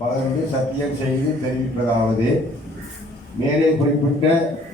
பகிர்ந்து சத்தியம் செய்து தெரிவிப்பதாவது, மேலே குறிப்பிட்ட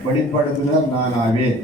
வெளிப்படுத்தினர் நான் ஆவேன்.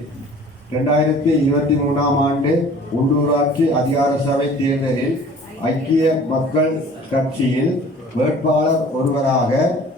2023ஆம் ஆண்டு உள்ளூராட்சி அதிகார சபை தேர்தலில் ஐக்கிய மக்கள் கட்சியில் வேட்பாளர் ஒருவராக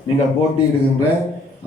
நீங்கள் போட்டியிடுகின்ற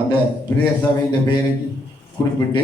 அந்த பிரதேச சபையின் பெயரை குறிப்பிட்டு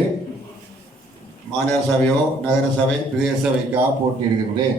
மாநகர சபையோ நகர சபை பிரதேச சபைக்காக போட்டியிடுகின்றேன்.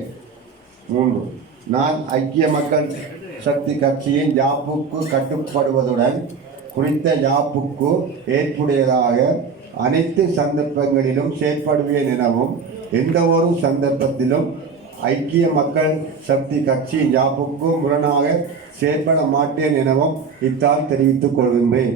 3. நான் ஐக்கிய மக்கள் சக்தி கட்சியின் யாப்புக்கு கட்டுப்படுவதுடன் குறித்த யாப்புக்கு ஏற்புடையதாக அனைத்து சந்தர்ப்பங்களிலும் செயற்படுவேன் எனவும், எந்த ஒரு சந்தர்ப்பத்திலும் ஐக்கிய மக்கள் சக்தி கட்சி யாப்புக்கு முரணாக செயற்பட மாட்டேன் எனவும் இத்தால் தெரிவித்துக் கொள்கின்றேன்.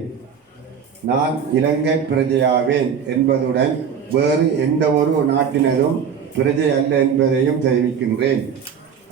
நான் இலங்கை பிரஜையாவேன் என்பதுடன் வேறு எந்த ஒரு நாட்டினதும் பிரஜை அல்ல என்பதையும் தெரிவிக்கின்றேன்.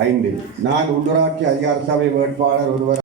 5. நான் உள்ளூராட்சி அதிகார சபை வேட்பாளர் ஒருவர்